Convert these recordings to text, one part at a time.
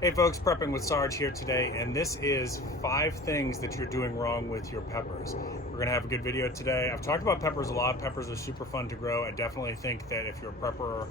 Hey folks, Prepping with Sarge here today, and this is 5 things that you're doing wrong with your peppers. We're gonna have a good video today. I've talked about peppers a lot. Peppers are super fun to grow. I definitely think that if you're a prepper,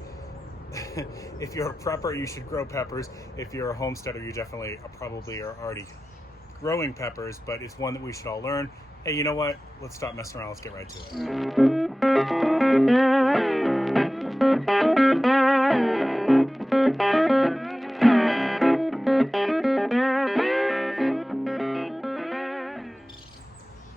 if you're a prepper, you should grow peppers. If you're a homesteader, you definitely probably are already growing peppers, but it's one that we should all learn. Hey, you know what? Let's stop messing around. Let's get right to it.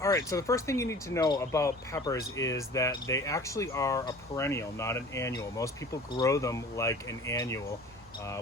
All right, so the first thing you need to know about peppers is that they actually are a perennial, not an annual. Most people grow them like an annual,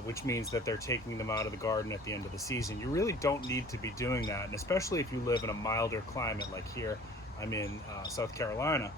which means that they're taking them out of the garden at the end of the season. You really don't need to be doing that, and especially if you live in a milder climate like here. I'm in South Carolina.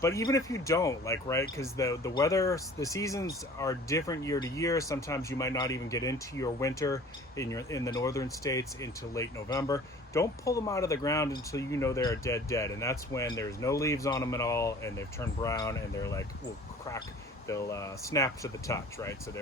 But even if you don't, right, because the weather, the seasons are different year to year. Sometimes you might not even get into your winter in the northern states into late November. Don't pull them out of the ground until you know they're dead. And that's when there's no leaves on them at all, and they've turned brown, and they're will crack. They'll snap to the touch, right? So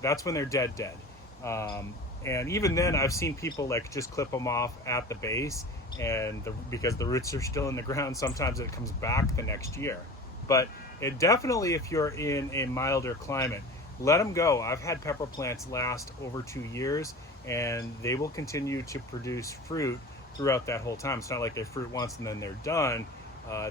that's when they're dead. And even then, I've seen people just clip them off at the base, and because the roots are still in the ground, sometimes it comes back the next year. But it definitely, if you're in a milder climate, let them go. I've had pepper plants last over 2 years, and they will continue to produce fruit throughout that whole time. It's not like they fruit once and then they're done.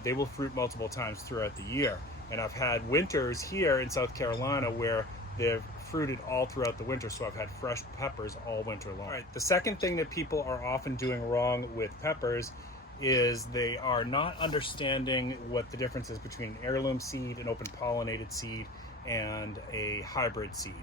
They will fruit multiple times throughout the year. And I've had winters here in South Carolina where they've fruited all throughout the winter, so I've had fresh peppers all winter long. All right, the second thing that people are often doing wrong with peppers is they are not understanding what the difference is between an heirloom seed, an open pollinated seed, and a hybrid seed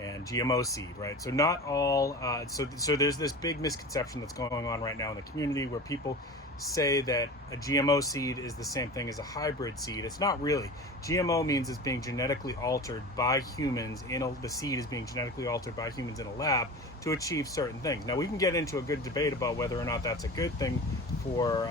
and GMO seed, right? So not all, so there's this big misconception that's going on right now in the community where people say that a GMO seed is the same thing as a hybrid seed. It's not really. GMO means it's being genetically altered by humans. The seed is being genetically altered by humans in a lab to achieve certain things. Now we can get into a good debate about whether or not that's a good thing for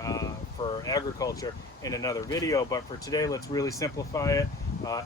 agriculture in another video, but for today, let's really simplify it.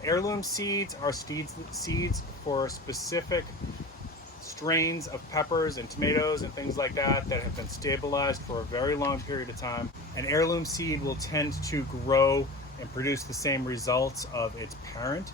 Heirloom seeds are seeds for specific strains of peppers and tomatoes and things like that have been stabilized for a very long period of time. An heirloom seed will tend to grow and produce the same results of its parent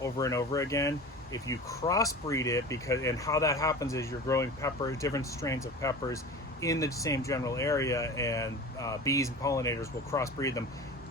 over and over again. If you crossbreed it, and how that happens is you're growing different strains of peppers in the same general area, and bees and pollinators will crossbreed them.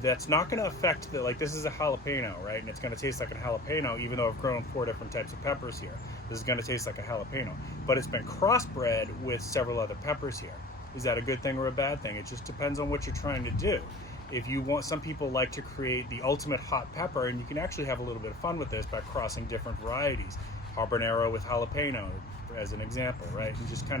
That's not going to affect this is a jalapeno, right? And it's going to taste like a jalapeno, even though I've grown 4 different types of peppers here. This is going to taste like a jalapeno, but it's been crossbred with several other peppers here. Is that a good thing or a bad thing? It just depends on what you're trying to do. If you want, some people like to create the ultimate hot pepper, and you can actually have a little bit of fun with this by crossing different varieties. Habanero with jalapeno, as an example, right? And just kind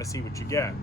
of see what you get.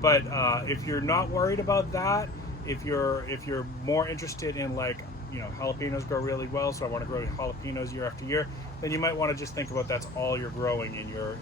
But if you're not worried about that, if you're more interested in jalapenos grow really well, so I want to grow jalapenos year after year, then you might want to just think about that's all you're growing in your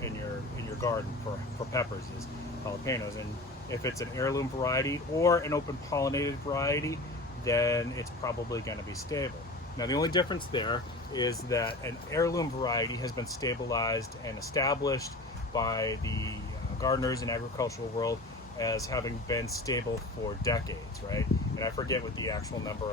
garden for peppers is jalapenos. And if it's an heirloom variety or an open pollinated variety, then it's probably going to be stable. Now the only difference there is that an heirloom variety has been stabilized and established by the gardeners and agricultural world as having been stable for decades, right? And I forget what the actual number,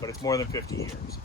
but it's more than 50 years.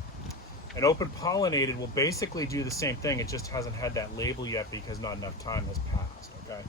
An open pollinated will basically do the same thing. It just hasn't had that label yet because not enough time has passed, okay?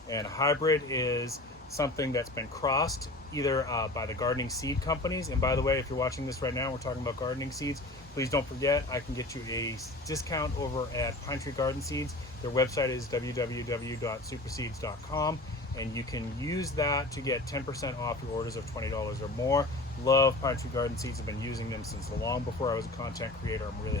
And a hybrid is something that's been crossed either by the gardening seed companies. And by the way, if you're watching this right now, we're talking about gardening seeds. Please don't forget, I can get you a discount over at Pinetree Garden Seeds. Their website is www.superseeds.com. And you can use that to get 10% off your orders of $20 or more. Love Pinetree Garden Seeds. I've been using them since long before I was a content creator. I'm really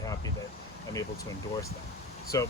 happy that I'm able to endorse them. So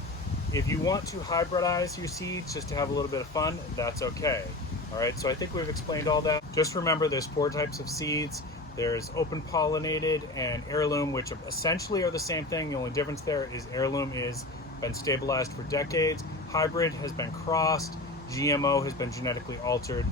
if you want to hybridize your seeds just to have a little bit of fun, that's okay. All right, so I think we've explained all that. Just remember there's 4 types of seeds. There's open pollinated and heirloom, which essentially are the same thing. The only difference there is heirloom is been stabilized for decades. Hybrid has been crossed. GMO has been genetically altered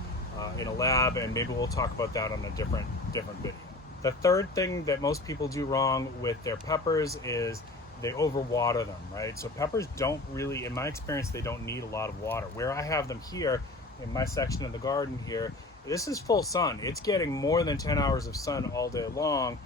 in a lab, and maybe we'll talk about that on a different video. The third thing that most people do wrong with their peppers is they overwater them, right? So peppers don't really, in my experience, they don't need a lot of water. Where I have them here in my section of the garden here, this is full sun. It's getting more than 10 hours of sun all day long.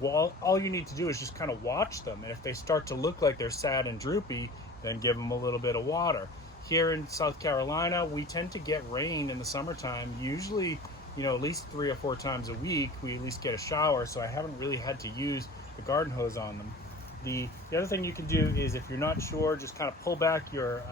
Well, all you need to do is just kind of watch them, and if they start to look like they're sad and droopy, then give them a little bit of water. Here in South Carolina, we tend to get rain in the summertime, usually, you know, at least 3 or 4 times a week. We at least get a shower, so I haven't really had to use the garden hose on them. The other thing you can do is, if you're not sure, just kind of pull back your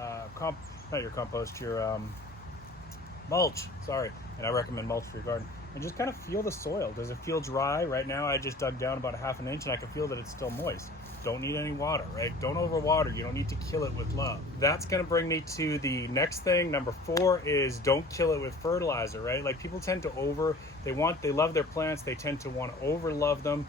mulch, sorry, and I recommend mulch for your garden, and just kind of feel the soil. Does it feel dry? Right now I just dug down about 1/2 inch and I can feel that it's still moist. Don't need any water, right? Don't overwater. You don't need to kill it with love. That's going to bring me to the next thing. Number 4 is don't kill it with fertilizer, right? Like, people tend to they love their plants. They tend to want to over love them.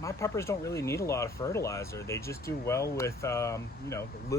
My peppers don't really need a lot of fertilizer. They just do well with,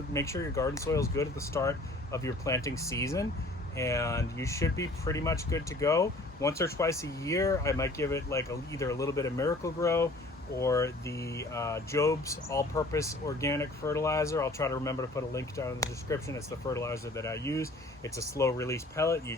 make sure your garden soil is good at the start of your planting season, and you should be pretty much good to go. Once or twice a year, I might give it like either a little bit of Miracle Grow or the Job's all-purpose organic fertilizer. I'll try to remember to put a link down in the description. It's the fertilizer that I use. It's a slow-release pellet. I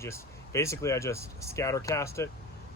just scatter cast it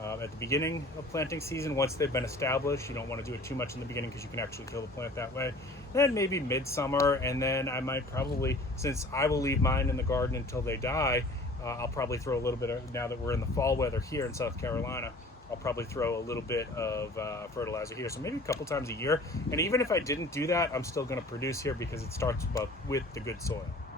at the beginning of planting season. Once they've been established, you don't want to do it too much in the beginning because you can actually kill the plant that way. Then maybe midsummer, and then I might probably, since I will leave mine in the garden until they die, I'll probably throw a little bit of, now that we're in the fall weather here in South Carolina, I'll probably throw a little bit of fertilizer here. So maybe a couple times a year. And even if I didn't do that, I'm still going to produce here because it starts with the good soil.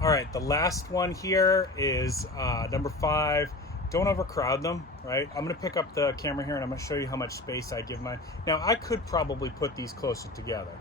All right, the last one here is number 5. Don't overcrowd them, right? I'm going to pick up the camera here and I'm going to show you how much space I give mine. Now, I could probably put these closer together,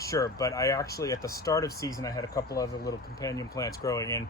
sure, but I actually, at the start of season, I had a couple other little companion plants growing in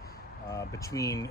between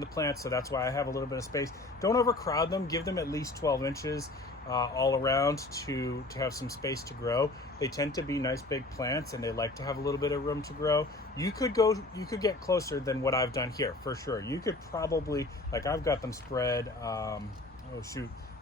the plants, so that's why I have a little bit of space. Don't overcrowd them. Give them at least 12 inches all around to have some space to grow. They tend to be nice big plants and they like to have a little bit of room to grow. You could get closer than what I've done here for sure. You could probably, like, I've got them spread,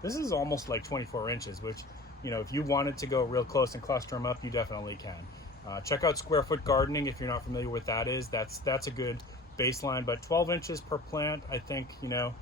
this is almost like 24 inches, which, you know, if you wanted to go real close and cluster them up, you definitely can. Check out square foot gardening if you're not familiar with that is. That's a good baseline, but 12 inches per plant, I think, you know,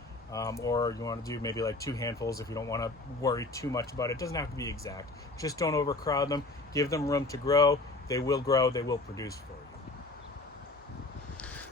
or you want to do maybe like 2 handfuls if you don't want to worry too much about it. It doesn't have to be exact. Just don't overcrowd them. Give them room to grow. They will grow. They will produce for you.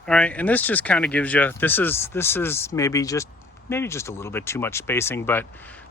All right, and this just kind of gives you, this is maybe just a little bit too much spacing, but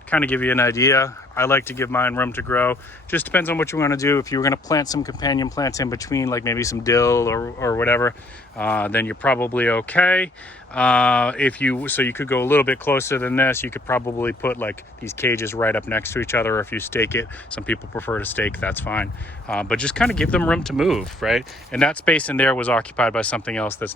kind of give you an idea. I like to give mine room to grow. Just depends on what you want to do. If you were going to plant some companion plants in between, like maybe some dill or whatever, then you're probably okay. So you could go a little bit closer than this. You could probably put like these cages right up next to each other, or if you stake it. Some people prefer to stake, that's fine. But just kind of give them room to move, right? And that space in there was occupied by something else that's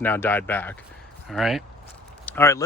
now died back. All right. All right,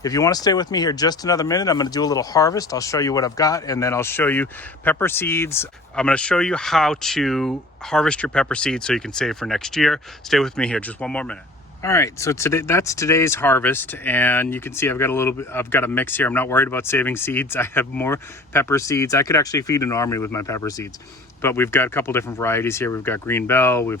if you want to stay with me here just another minute, I'm going to do a little harvest. I'll show you what I've got, and then I'll show you pepper seeds. I'm going to show you how to harvest your pepper seeds so you can save for next year. Stay with me here just one more minute. All right, so that's today's harvest, and you can see I've got a mix here. I'm not worried about saving seeds. I have more pepper seeds. I could actually feed an army with my pepper seeds. But we've got a couple different varieties here. We've got green bell, we've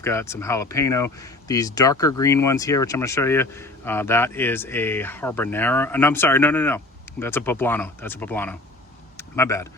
got some jalapeno. These darker green ones here, which I'm going to show you, that is a habanero. And I'm sorry, no. That's a poblano. My bad.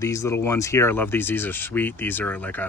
These little ones here, I love these. These are sweet. These are like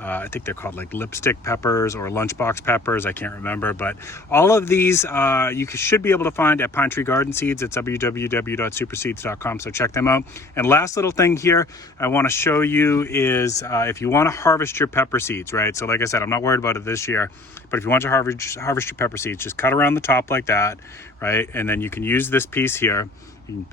I think they're called like lipstick peppers or lunchbox peppers. I can't remember, but all of these you should be able to find at Pinetree Garden Seeds. It's www.superseeds.com. So check them out. And last little thing here I want to show you is if you want to harvest your pepper seeds, right? So like I said, I'm not worried about it this year, but if you want to harvest your pepper seeds, just cut around the top like that, right? And then you can use this piece here. You can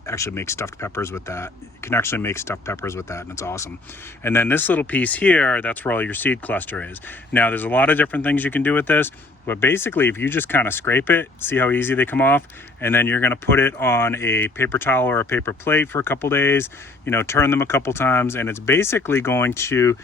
actually make stuffed peppers with that. And it's awesome. And then this little piece here, that's where all your seed cluster is. Now, there's a lot of different things you can do with this, but basically, if you just kind of scrape it, see how easy they come off, and then you're going to put it on a paper towel or a paper plate for a couple days, you know, turn them a couple times, and it's basically going to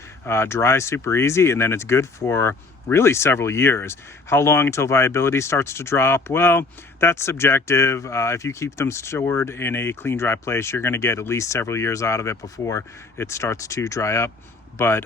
dry super easy, and then it's good for really several years. How long until viability starts to drop? Well, that's subjective. If you keep them stored in a clean, dry place, you're going to get at least several years out of it before it starts to dry up. But,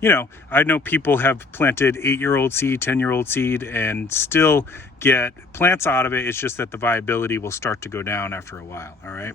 you know, I know people have planted 8-year-old seed, 10-year-old seed, and still get plants out of it. It's just that the viability will start to go down after a while, all right?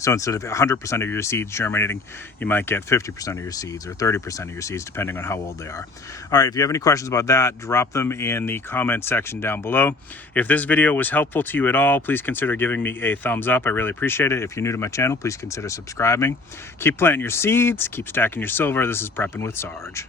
So instead of 100% of your seeds germinating, you might get 50% of your seeds or 30% of your seeds, depending on how old they are. All right, if you have any questions about that, drop them in the comment section down below. If this video was helpful to you at all, please consider giving me a thumbs up. I really appreciate it. If you're new to my channel, please consider subscribing. Keep planting your seeds, keep stacking your silver. This is Prepping with Sarge.